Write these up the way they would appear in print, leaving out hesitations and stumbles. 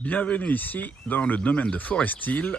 Bienvenue ici dans le domaine de Forest-Hill,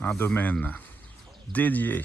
un domaine dédié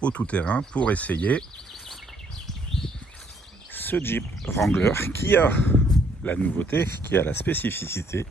au tout-terrain pour essayer ce Jeep Wrangler qui a la nouveauté, qui a la spécificité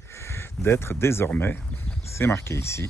d'être désormais, c'est marqué ici,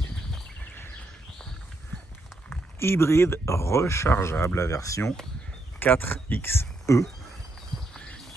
hybride rechargeable, la version 4XE,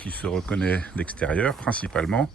qui se reconnaît d'extérieur principalement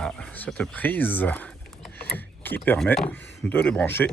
à cette prise qui permet de le brancher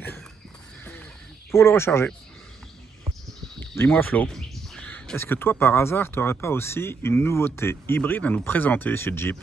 pour le recharger. Dis-moi Flo, est-ce que toi par hasard tu n'aurais pas aussi une nouveauté hybride à nous présenter chez Jeep?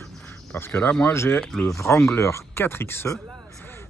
Parce que là moi j'ai le Wrangler 4XE,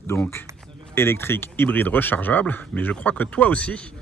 donc électrique hybride rechargeable, mais je crois que toi aussi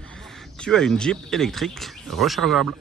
tu as une Jeep électrique rechargeable.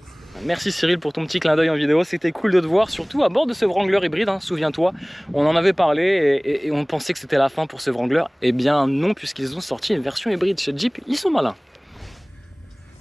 Merci Cyril pour ton petit clin d'œil en vidéo, c'était cool de te voir, surtout à bord de ce Wrangler hybride, hein, souviens-toi, on en avait parlé et on pensait que c'était la fin pour ce Wrangler. Eh bien non, puisqu'ils ont sorti une version hybride chez Jeep, ils sont malins.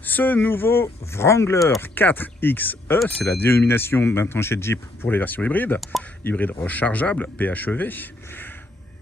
Ce nouveau Wrangler 4XE, c'est la dénomination maintenant chez Jeep pour les versions hybrides, hybride rechargeable, PHEV.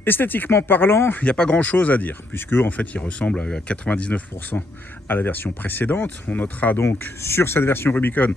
Esthétiquement parlant, il n'y a pas grand chose à dire, puisque en fait il ressemble à 99% à la version précédente. On notera donc sur cette version Rubicon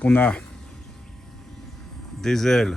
qu'on a des ailes,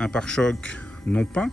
un pare-choc non peint.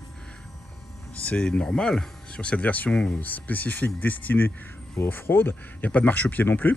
C'est normal sur cette version spécifique destinée au off-road. Il n'y a pas de marchepied non plus.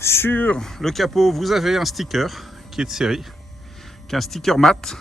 Sur le capot, vous avez un sticker qui est de série, qui est un sticker mat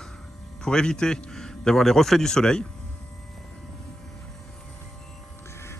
pour éviter d'avoir les reflets du soleil.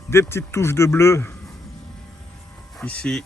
Des petites touches de bleu ici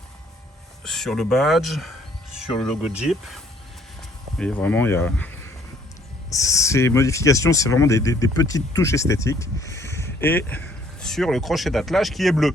sur le badge, sur le logo Jeep. Et vraiment, il y a ces modifications, c'est vraiment des petites touches esthétiques. Et sur le crochet d'attelage qui est bleu.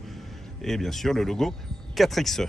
Et bien sûr, le logo 4XE.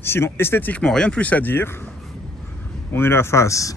Sinon, esthétiquement, rien de plus à dire. On est là face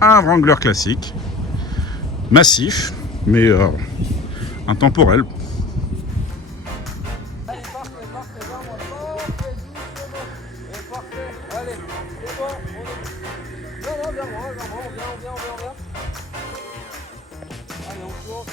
à un Wrangler classique, massif, mais intemporel. Allez, c'est bon, non, viens moi, on vient. Allez, on tourne.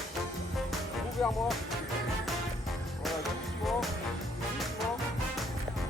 Vous vers moi. Voilà, doucement.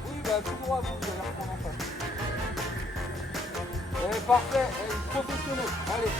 Oui, bah tout droit, vous allez reprendre en face. Allez, parfait, allez, professionnel. Allez.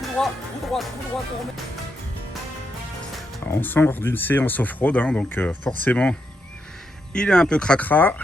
Tout droit, tournez. Alors, on sort d'une séance off-road, hein, donc forcément, il est un peu cracra.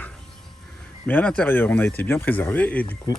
Mais à l'intérieur, on a été bien préservé et du coup,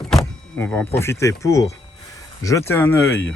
on va en profiter pour jeter un œil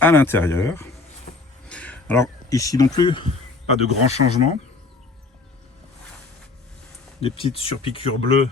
à l'intérieur. Alors ici non plus, pas de grands changements. Des petites surpiqûres bleues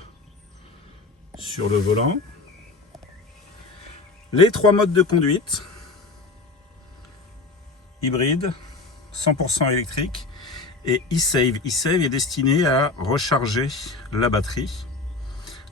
sur le volant. Les trois modes de conduite. Hybride, 100% électrique. Et eSave. eSave est destiné à recharger la batterie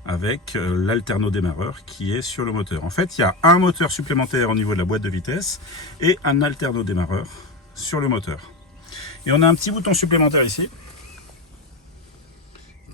avec l'alternodémarreur qui est sur le moteur. En fait, il y a un moteur supplémentaire au niveau de la boîte de vitesse et un alternodémarreur sur le moteur. Et on a un petit bouton supplémentaire ici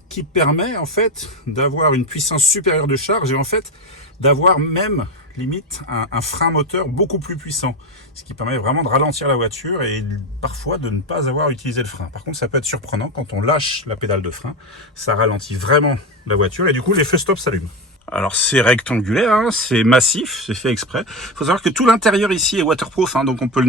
qui permet en fait d'avoir une puissance supérieure de charge et en fait d'avoir même limite un frein moteur beaucoup plus puissant, ce qui permet vraiment de ralentir la voiture et parfois de ne pas avoir utilisé le frein. Par contre, ça peut être surprenant quand on lâche la pédale de frein, ça ralentit vraiment la voiture et du coup les feux stop s'allument. Alors c'est rectangulaire, hein, c'est massif, c'est fait exprès. Il faut savoir que tout l'intérieur ici est waterproof, hein, donc on peut le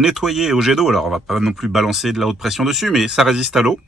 nettoyer au jet d'eau. Alors on va pas non plus balancer de la haute pression dessus, mais ça résiste à l'eau.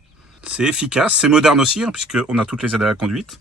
C'est efficace, c'est moderne aussi, hein, puisqu'on a toutes les aides à la conduite.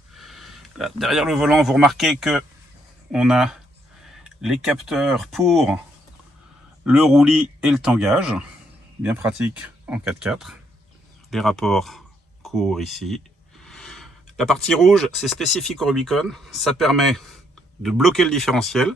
Là, derrière le volant, vous remarquez que on a les capteurs pour le roulis et le tangage, bien pratique en 4x4. Les rapports courts ici. La partie rouge, c'est spécifique au Rubicon, ça permet de bloquer le différentiel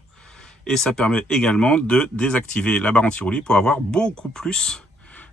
et ça permet également de désactiver la barre anti-roulis pour avoir beaucoup plus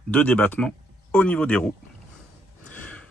de débattement au niveau des roues.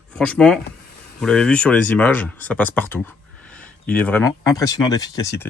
Franchement, vous l'avez vu sur les images, ça passe partout. Il est vraiment impressionnant d'efficacité.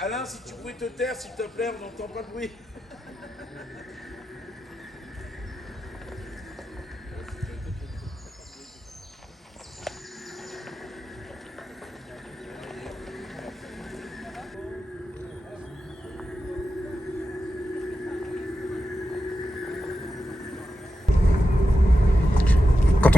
Alain, si tu pouvais te taire, s'il te plaît, on n'entend pas de bruit.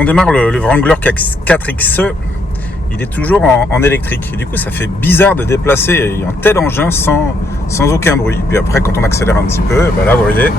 on démarre le Wrangler 4XE, il est toujours en électrique. Et du coup, ça fait bizarre de déplacer un tel engin sans aucun bruit. Puis après, quand on accélère un petit peu, ben là, vous voyez,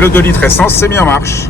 le 2 litres essence s'est mis en marche.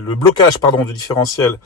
Le blocage du différentiel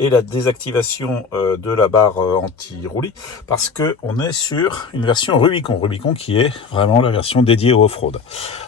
et la désactivation de la barre anti-roulis, parce qu'on est sur une version Rubicon qui est vraiment la version dédiée au off-road.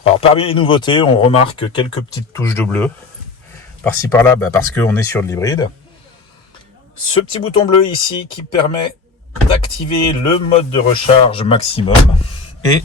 Alors parmi les nouveautés, on remarque quelques petites touches de bleu, par-ci par-là, parce qu'on est sur de l'hybride. Ce petit bouton bleu ici qui permet d'activer le mode de recharge maximum, et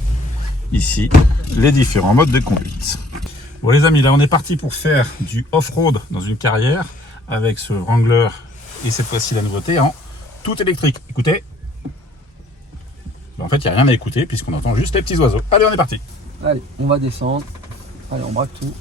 ici les différents modes de conduite. Bon les amis, là on est parti pour faire du off-road dans une carrière avec ce Wrangler et cette fois-ci la nouveauté en tout électrique. Écoutez, en fait il n'y a rien à écouter puisqu'on entend juste les petits oiseaux. Allez, on est parti. Allez, on va descendre. Allez, on braque tout.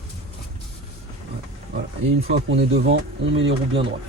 Voilà. Et une fois qu'on est devant, on met les roues bien droites.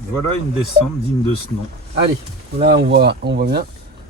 Voilà une descente digne de ce nom. Allez, là on voit bien.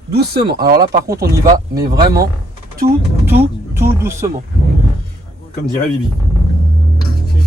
Doucement. Alors là par contre on y va, mais vraiment tout doucement. Comme dirait Bibi.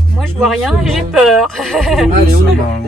Moi je vois rien et j'ai peur. Allez, on y va,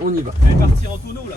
on y va. Elle est partie en tonneau là.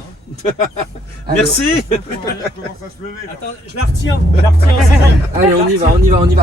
Allez, Merci. Attends, je la retiens aussi. allez, on y va.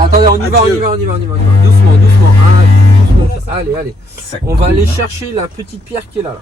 Attendez, on y va. Doucement. Allez. On va aller chercher la petite pierre qui est là.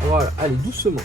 Voilà, allez, doucement.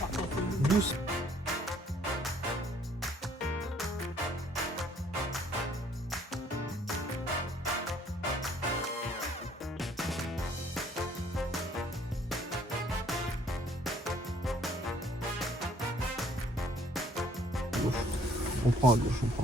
On prend à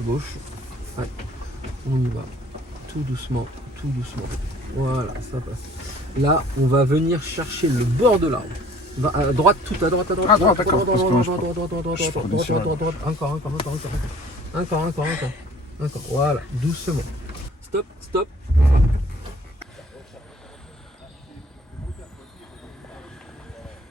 gauche. Allez, on y va. Tout doucement. Voilà, ça passe. Là, on va venir chercher le bord de l'arbre. À droite, tout à droite. Ah, droite, d'accord. Encore. Voilà, doucement. Stop.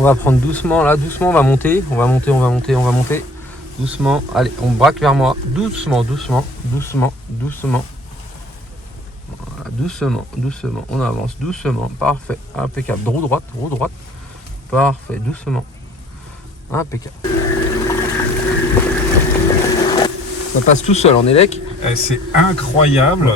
On va prendre doucement, là, doucement, on va monter. Doucement, allez, on braque vers moi. Doucement. Voilà, doucement, on avance doucement, parfait, impeccable. Roue droite. Parfait, doucement. Impeccable. Ça passe tout seul en élec. C'est incroyable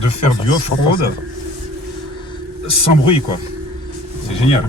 de faire du off-road sans bruit, quoi. C'est génial.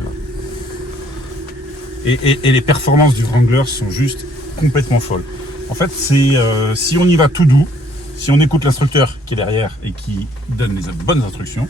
Et les performances du Wrangler sont juste complètement folles. En fait, c'est si on y va tout doux, si on écoute l'instructeur qui est derrière et qui donne les bonnes instructions,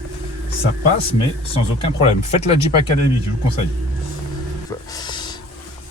ça passe, mais sans aucun problème. Faites la Jeep Academy, je vous conseille.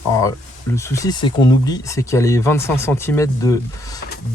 Alors, le souci, c'est qu'on oublie, c'est qu'il y a les 25 cm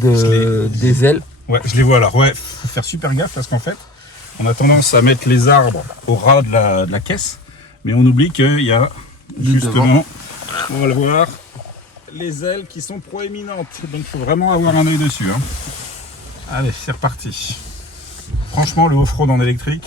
des ailes. Ouais, je les vois alors. Ouais, faut faire super gaffe parce qu'en fait, on a tendance à mettre les arbres au ras de la caisse, mais on oublie qu'il y a justement, on va le voir, les ailes qui sont proéminentes. Donc il faut vraiment avoir un œil dessus. Hein. Allez, c'est reparti. Franchement, le off-road en électrique,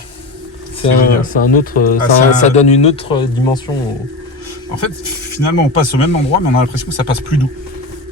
c'est un autre, ça donne une autre dimension. En fait, finalement, on passe au même endroit, mais on a l'impression que ça passe plus doux.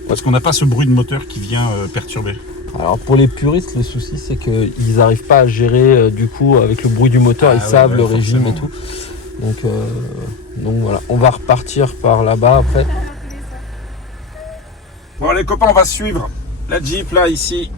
Parce qu'on n'a pas ce bruit de moteur qui vient perturber. Alors pour les puristes, le souci c'est qu'ils n'arrivent pas à gérer du coup avec le bruit du moteur, ils savent le régime et tout. Donc voilà, on va repartir par là-bas après. Bon les copains, on va suivre la Jeep là ici.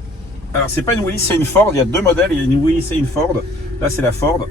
Alors c'est pas une Willys, c'est une Ford. Il y a deux modèles, il y a une Willys et une Ford. Là c'est la Ford.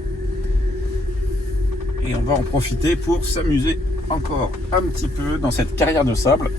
Et on va en profiter pour s'amuser encore un petit peu dans cette carrière de sable.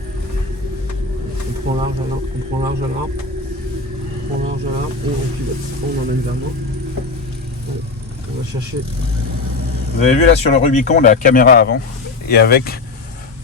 On prend large à l'arbre, et on pilote. On emmène vers moi. On va chercher. Vous avez vu là sur le Rubicon la caméra avant et avec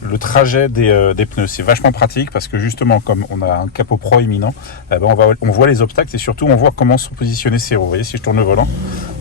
le trajet des pneus. C'est vachement pratique parce que justement comme on a un capot proéminent, on voit les obstacles et surtout on voit comment sont positionnés ces roues. Vous voyez, si je tourne le volant,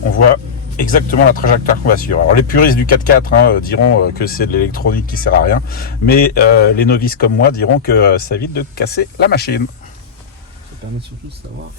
on voit exactement la trajectoire qu'on va suivre. Alors les puristes du 4x4 diront que c'est de l'électronique qui sert à rien, mais les novices comme moi diront que ça évite de casser la machine. Ça permet surtout de savoir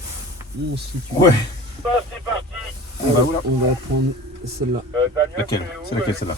où on se situe. Ouais. C'est parti. On va où là? On va prendre celle-là. Damien, Laquelle? C'est laquelle celle-là?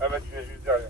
Ah bah tu es juste derrière.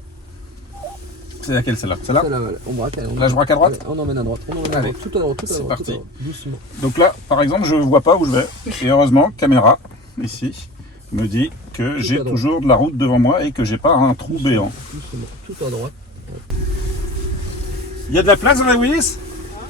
C'est laquelle celle-là? Celle-là? Celle-là, voilà. On braque. Allez, Là, je braque à droite? On emmène à droite. On emmène à Allez. droite. Tout à droite. Tout à C'est droite. parti. tout à droite. Doucement. Donc là, par exemple, je vois pas où je vais. Et heureusement, caméra, ici, me dit que j'ai droite. toujours de la route devant moi et que j'ai pas un trou béant. Doucement. Tout à droite. Il y a de la place dans la Willis?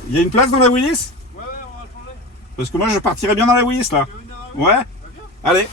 Il y a une place dans la Willis? Ouais, on va changer. Parce que moi, je partirais bien dans la Willis, là. Ouais? Allez.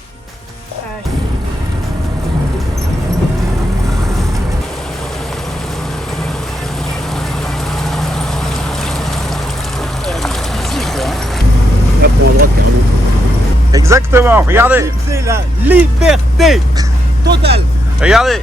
Là, pour à droite, il y a un lot. Exactement, regardez. C'est la liberté totale. Regardez.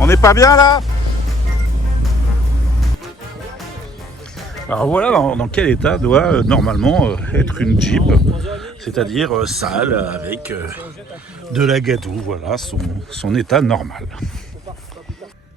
On n'est pas bien, là? Alors voilà dans quel état doit normalement être une Jeep, c'est-à-dire sale avec de la gadoue, voilà son état normal.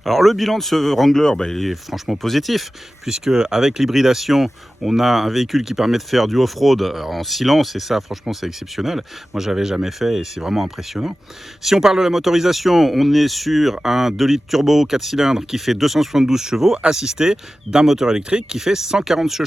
Alors le bilan de ce Wrangler, il est franchement positif, puisque avec l'hybridation, on a un véhicule qui permet de faire du off-road en silence, et ça franchement c'est exceptionnel. Moi j'avais jamais fait et c'est vraiment impressionnant. Si on parle de la motorisation, on est sur un 2 litres turbo 4 cylindres qui fait 272 chevaux, assisté d'un moteur électrique qui fait 145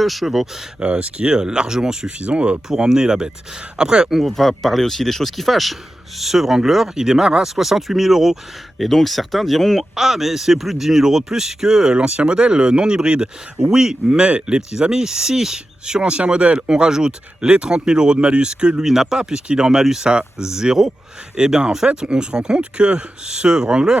chevaux, ce qui est largement suffisant pour emmener la bête. Après, on va parler aussi des choses qui fâchent. Ce Wrangler, il démarre à 68 000 €. Et donc certains diront « Ah, mais c'est plus de 10 000 € de plus que l'ancien modèle non hybride. » Oui, mais les petits amis, si sur l'ancien modèle, on rajoute les 30 000 € de malus que lui n'a pas, puisqu'il est en malus à 0, eh bien en fait, on se rend compte que ce Wrangler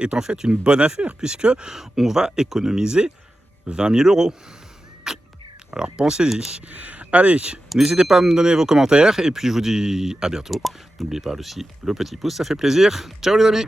est en fait une bonne affaire, puisque on va économiser 20 000 €. Alors pensez-y. Allez, n'hésitez pas à me donner vos commentaires et puis je vous dis à bientôt. N'oubliez pas aussi le petit pouce, ça fait plaisir. Ciao les amis!